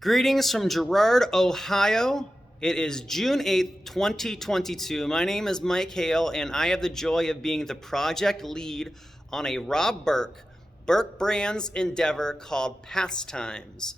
Greetings from Girard, Ohio. It is June 8th, 2022. My name is Mike Hale, and I have the joy of being the project lead on a Rob Burke Brands endeavor called Pastimes.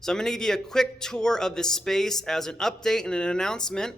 So I'm going to give you a quick tour of the space as an update and an announcement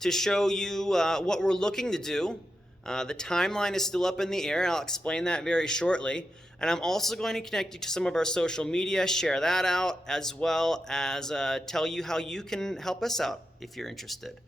to show you what we're looking to do. The timeline is still up in the air. I'll explain that very shortly. And I'm also going to connect you to some of our social media, share that out, as well as tell you how you can help us out if you're interested.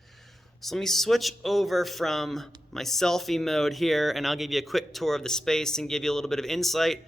So let me switch over from my selfie mode here, and I'll give you a quick tour of the space and give you a little bit of insight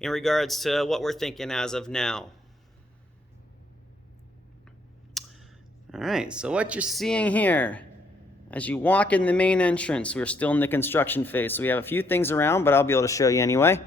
in regards to what we're thinking as of now. All right, so what you're seeing here, as you walk in the main entrance, we're still in the construction phase, so we have a few things around, but I'll be able to show you anyway.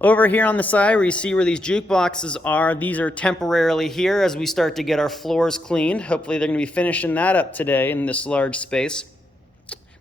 Over here on the side where you see where these jukeboxes are, these are temporarily here as we start to get our floors cleaned. Hopefully they're going to be finishing that up today in this large space.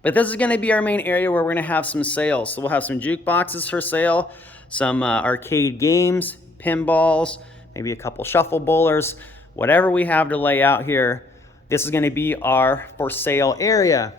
But this is going to be our main area where we're going to have some sales. So we'll have some jukeboxes for sale, some arcade games, pinballs, maybe a couple shuffle bowlers, whatever we have to lay out here. This is going to be our for sale area.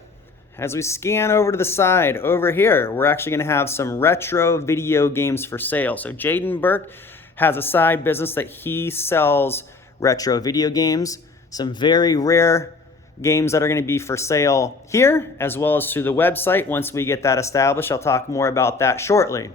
As we scan over to the side, over here, we're actually going to have some retro video games for sale. So Jaden Burke has a side business that he sells retro video games, some very rare games that are going to be for sale here, as well as through the website. Once we get that established, I'll talk more about that shortly.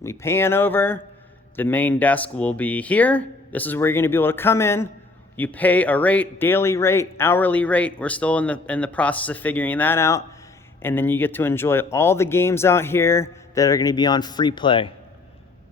We pan over, the main desk will be here. This is where you're going to be able to come in. You pay a rate, daily rate, hourly rate. We're still in the process of figuring that out. And then you get to enjoy all the games out here that are going to be on free play.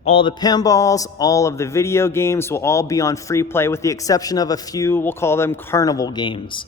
All the pinballs, all of the video games will all be on free play with the exception of a few, we'll call them carnival games.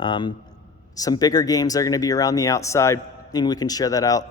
Some bigger games are going to be around the outside, and we can share that out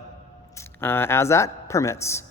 as that permits.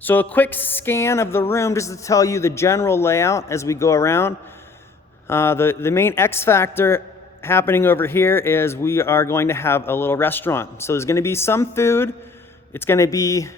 So a quick scan of the room just to tell you the general layout as we go around. The main X factor happening over here is we are going to have a little restaurant. So there's going to be some food. It's going to be,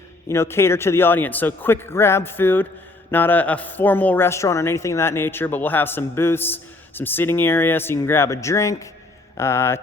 catered to the audience. So quick grab food, not a formal restaurant or anything of that nature, but we'll have some booths, some sitting areas so you can grab a drink,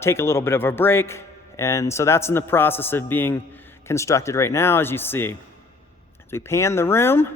take a little bit of a break. And so that's in the process of being constructed right now, as you see. As we pan the room,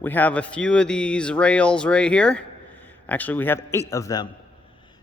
we have a few of these rails right here. Actually, we have 8 of them.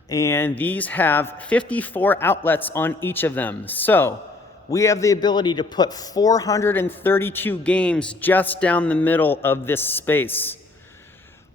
And these have 54 outlets on each of them. So we have the ability to put 432 games just down the middle of this space.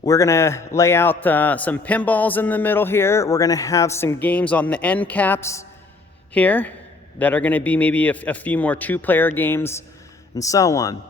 We're going to lay out some pinballs in the middle here. We're going to have some games on the end caps here that are going to be maybe a few more 2-player games and so on.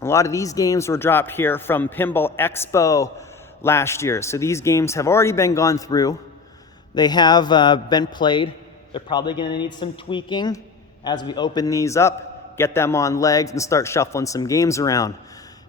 A lot of these games were dropped here from Pinball Expo last year. So these games have already been gone through. They have been played. They're probably going to need some tweaking as we open these up, get them on legs, and start shuffling some games around.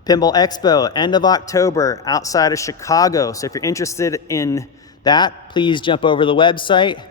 Pinball Expo, end of October, outside of Chicago. So if you're interested in that, please jump over to the website.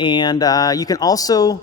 And you can also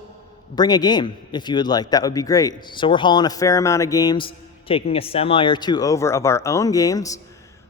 bring a game if you would like. That would be great. So we're hauling a fair amount of games, taking a semi or two over of our own games.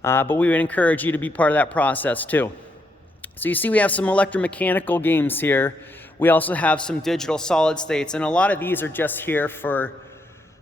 But we would encourage you to be part of that process too. So you see we have some electromechanical games here. We also have some digital solid states, and a lot of these are just here for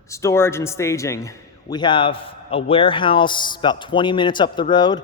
storage and staging. We have a warehouse about 20 minutes up the road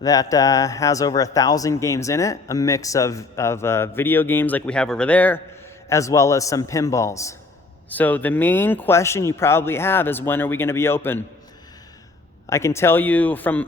that has over 1,000 games in it, a mix of video games like we have over there, as well as some pinballs. So the main question you probably have is, when are we going to be open? I can tell you from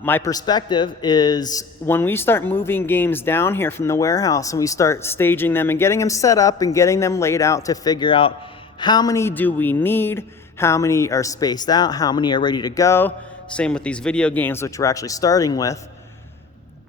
my perspective is when we start moving games down here from the warehouse and we start staging them and getting them set up and getting them laid out to figure out how many do we need, how many are spaced out, how many are ready to go. Same with these video games, which we're actually starting with.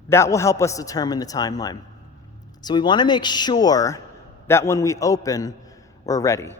That will help us determine the timeline. So we want to make sure that when we open, we're ready.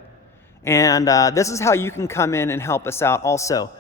And this is how you can come in and help us out also.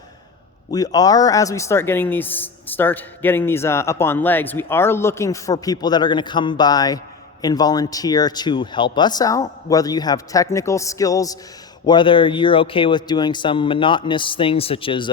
We are, as we start getting these up on legs, we are looking for people that are going to come by and volunteer to help us out, whether you have technical skills, whether you're okay with doing some monotonous things such as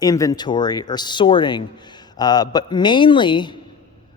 inventory or sorting. But mainly,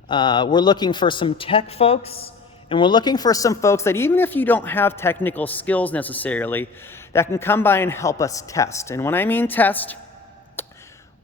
we're looking for some tech folks, and we're looking for some folks that even if you don't have technical skills necessarily, that can come by and help us test. And when I mean test,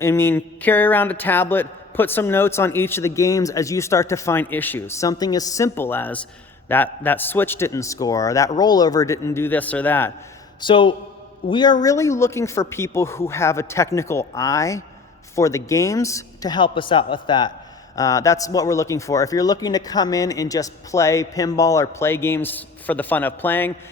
I mean carry around a tablet, put some notes on each of the games as you start to find issues. Something as simple as that switch didn't score, or that rollover didn't do this or that. So we are really looking for people who have a technical eye for the games to help us out with that. That's what we're looking for. If you're looking to come in and just play pinball or play games for the fun of playing,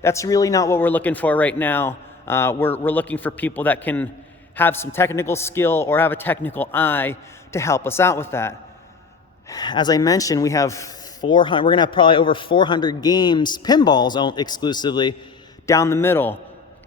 that's really not what we're looking for right now. We're looking for people that can have some technical skill or have a technical eye to help us out with that. As I mentioned, we have 400. We're gonna have probably over 400 games, pinballs exclusively, down the middle,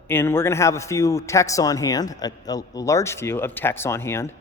and we're gonna have a few techs on hand, a large few of techs on hand,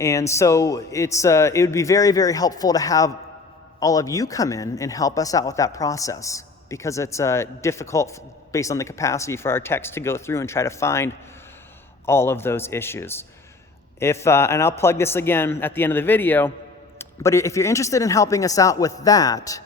and so it would be very, very helpful to have all of you come in and help us out with that process, because it's difficult based on the capacity for our techs to go through and try to find all of those issues. And I'll plug this again at the end of the video, but if you're interested in helping us out with that,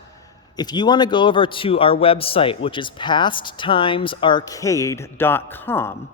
if you want to go over to our website, which is pasttimesarcade.com,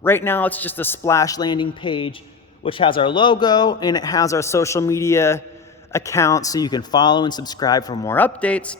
right now it's just a splash landing page which has our logo and it has our social media account so you can follow and subscribe for more updates.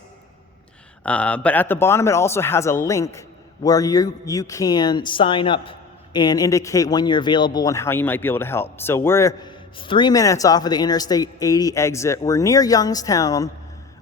But at the bottom it also has a link where you can sign up and indicate when you're available and how you might be able to help. So we're 3 minutes off of the Interstate 80 exit. We're near Youngstown,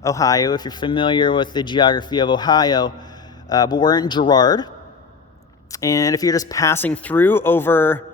Ohio, if you're familiar with the geography of Ohio, but we're in Girard. And if you're just passing through over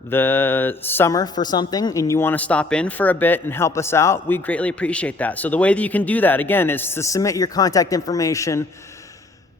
the summer for something and you want to stop in for a bit and help us out, we greatly appreciate that. So the way that you can do that, again, is to submit your contact information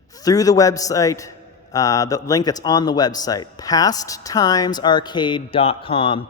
through the website, the link that's on the website, pasttimesarcade.com.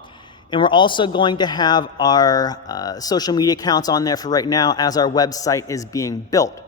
And we're also going to have our social media accounts on there for right now as our website is being built.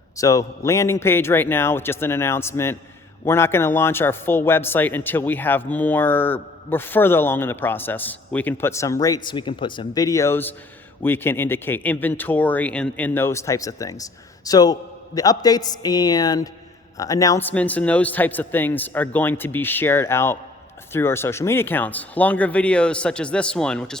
So landing page right now with just an announcement. We're not going to launch our full website until we have we're further along in the process. We can put some rates, we can put some videos, we can indicate inventory and those types of things. So the updates and announcements and those types of things are going to be shared out through our social media accounts. Longer videos such as this one, which is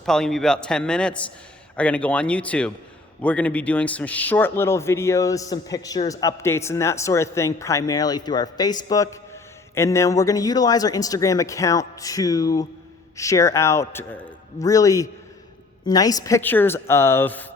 probably gonna be about 10 minutes, are gonna go on YouTube. We're gonna be doing some short little videos, some pictures, updates, and that sort of thing, primarily through our Facebook. And then we're gonna utilize our Instagram account to share out really nice pictures of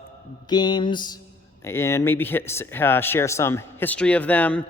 games and maybe share some history of them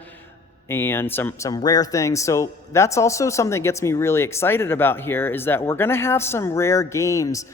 and some rare things. So that's also something that gets me really excited about here, is that we're gonna have some rare games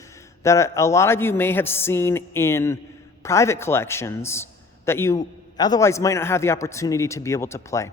that a lot of you may have seen in private collections that you otherwise might not have the opportunity to be able to play.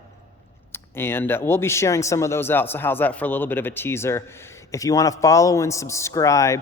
And we'll be sharing some of those out, so how's that for a little bit of a teaser? If you wanna follow and subscribe,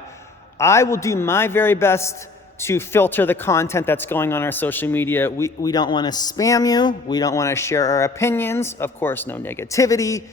I will do my very best to filter the content that's going on our social media. We don't want to spam you. We don't want to share our opinions. Of course, no negativity.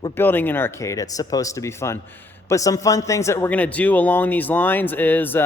We're building an arcade. It's supposed to be fun. But some fun things that we're going to do along these lines is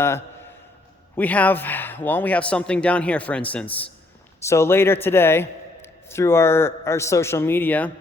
we have something down here, for instance. So later today, through our social media,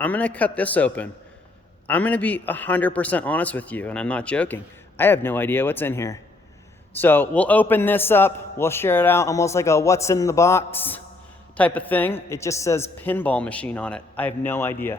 I'm going to cut this open. I'm going to be 100% honest with you, and I'm not joking. I have no idea what's in here. So we'll open this up, we'll share it out almost like a what's in the box type of thing. It just says pinball machine on it. I have no idea.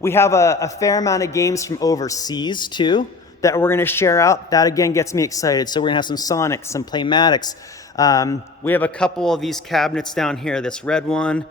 We have a fair amount of games from overseas too that we're gonna share out. That again gets me excited. So we're gonna have some Sonics, some Playmatics. We have a couple of these cabinets down here, this red one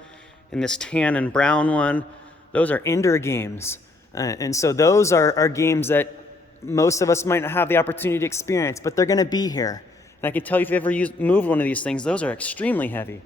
and this tan and brown one. Those are indoor games. And so those are games that most of us might not have the opportunity to experience, but they're going to be here. And I can tell you, if you ever moved one of these things, those are extremely heavy.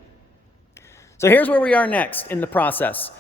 So here's where we are next in the process.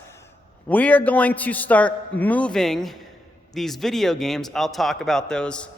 We are going to start moving these video games. I'll talk about those.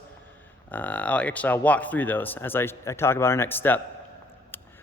I'll walk through those as I talk about our next step.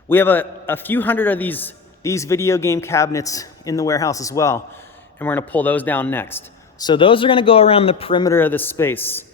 We have a few hundred of these video game cabinets in the warehouse as well, and we're going to pull those down next. So those are going to go around the perimeter of this space.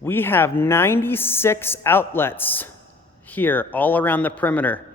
We have 96 outlets here all around the perimeter.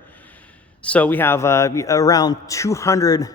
So we have around 200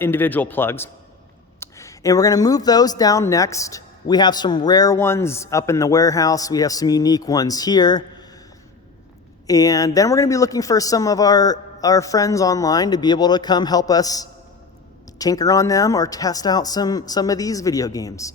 individual plugs. And we're gonna move those down next. We have some rare ones up in the warehouse. We have some unique ones here. And then we're gonna be looking for some of our friends online to be able to come help us tinker on them or test out some of these video games.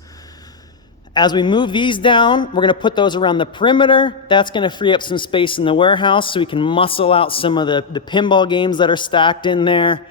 As we move these down, we're gonna put those around the perimeter. That's gonna free up some space in the warehouse so we can muscle out some of the pinball games that are stacked in there.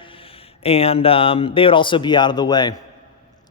And they would also be out of the way.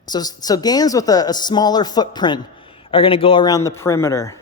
So games with a smaller footprint are gonna go around the perimeter.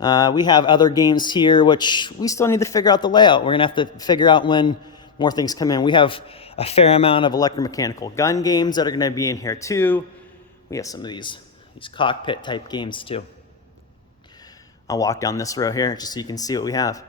We have other games here, which we still need to figure out the layout. We're gonna have to figure out when more things come in. We have a fair amount of electromechanical gun games that are gonna be in here too. We have some of these cockpit type games too. I'll walk down this row here just so you can see what we have.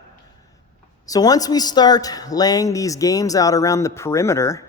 So once we start laying these games out around the perimeter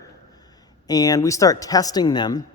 and we start testing them,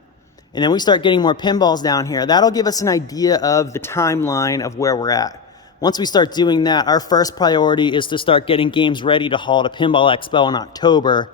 and then we start getting more pinballs down here, that'll give us an idea of the timeline of where we're at. Once we start doing that, our first priority is to start getting games ready to haul to Pinball Expo in October.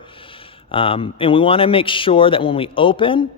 And we wanna make sure that when we open,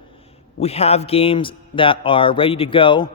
we have games that are ready to go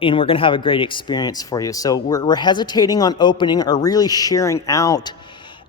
and we're gonna have a great experience for you. So we're hesitating on opening or really sharing out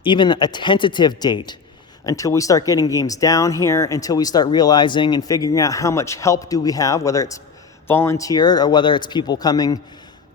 even a tentative date until we start getting games down here, until we start realizing and figuring out how much help do we have, whether it's volunteered or whether it's people coming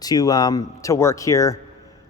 to work here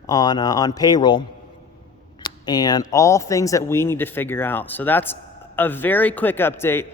on payroll, and all things that we need to figure out. So that's a very quick update.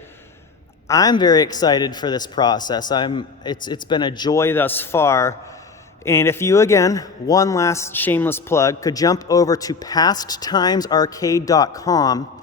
I'm very excited for this process. It's been a joy thus far. And if you, again, one last shameless plug, could jump over to pasttimesarcade.com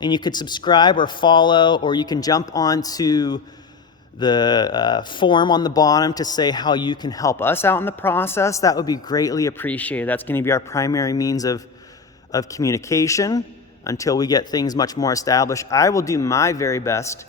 and you could subscribe or follow, or you can jump onto the form on the bottom to say how you can help us out in the process. That would be greatly appreciated. That's going to be our primary means of communication until we get things much more established. I will do my very best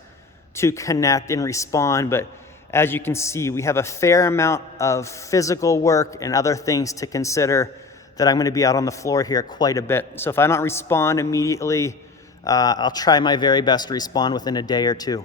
to connect and respond, but as you can see, we have a fair amount of physical work and other things to consider that I'm going to be out on the floor here quite a bit. So if I don't respond immediately, I'll try my very best to respond within a day or two.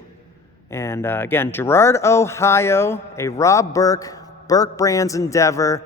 And again, Girard, Ohio, a Rob Burke Brands endeavor.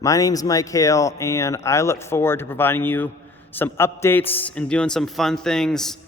My name's Mike Hale, and I look forward to providing you some updates and doing some fun things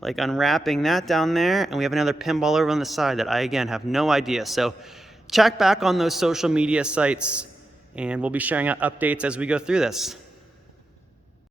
like unwrapping that down there. And we have another pinball over on the side that I, again, have no idea. So check back on those social media sites, and we'll be sharing out updates as we go through this.